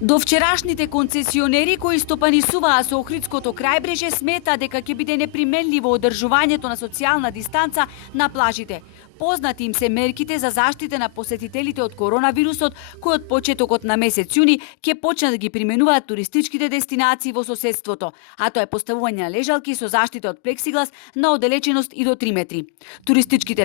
До вчерашните концесионери кои стопанисуваа со Охридското крајбрежје смета дека ќе биде неприменливо одржувањето на социјална дистанца на плажите. Познати им се мерките за заштита на посетителите од коронавирусот, кои од почетокот на месец јуни ќе почнат да ги применуваат туристичките дестинации во соседството, а тоа е поставување на лежалки со заштита од плексиглас на оддалеченост и до 3 метри. Туристичките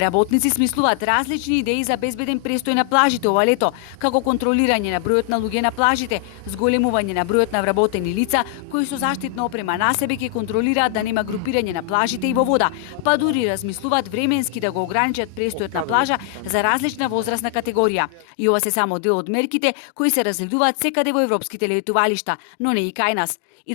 работници смислуваат различни идеи за безбеден престој на плажите ова лето, како контролирање на бројот на луѓе на плажите, зголемување на бројот на вработени лица кои со заштитна опрема на себе ќе контролираат да нема групирање на плажите и во вода, па дури размислуваат временски да го ограничат престојот на плажа за различна возрастна категорија. И ова се само дел од мерките кои се разгледуваат секаде во европските летувалишта, но не и кај нас. И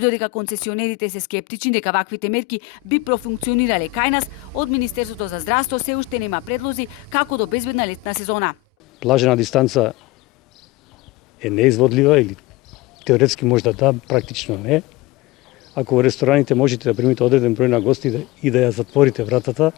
додека концесионерите се скептични дека ваквите мерки би профункционирале кај нас, од Министерството за здравство се уште нема предлози како до безбедна летна сезона. Плажна дистанца е неизводлива или теоретски може да, практично не. Ако во рестораните можете да примите одреден број на гости и да ја затворите вратата,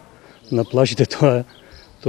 на плажите тоа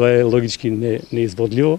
е логички неизводливо.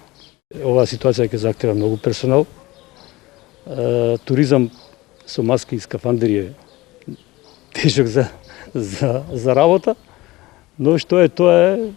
Оваа ситуација ќе захтева многу персонал. Туризам со маски и скафандери е тежок за работа, но што е тоа е.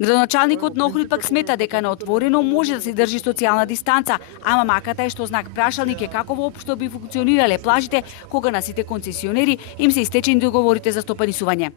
Градоначалникот на Охрид пак смета дека на отворено може да се држи социјална дистанца, ама маката е што знак прашалник е како воопшто би функционирале плажите кога на сите концесионери им се истечени договорите за стопанисување.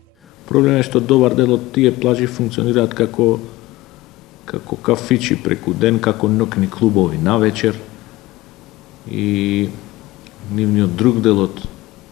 Проблем е што добар дел од тие плажи функционираат како кафичи преку ден, како ноќни клубови навечер и нивниот друг дел од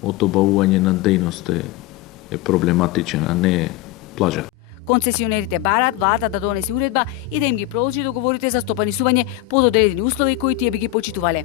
обавување на дејност е проблематичен, а не плажа. Концесионерите бараат владата да донесе уредба и да им ги продолжи договорите за стопанисување под одредени услови кои тие би ги почитувале.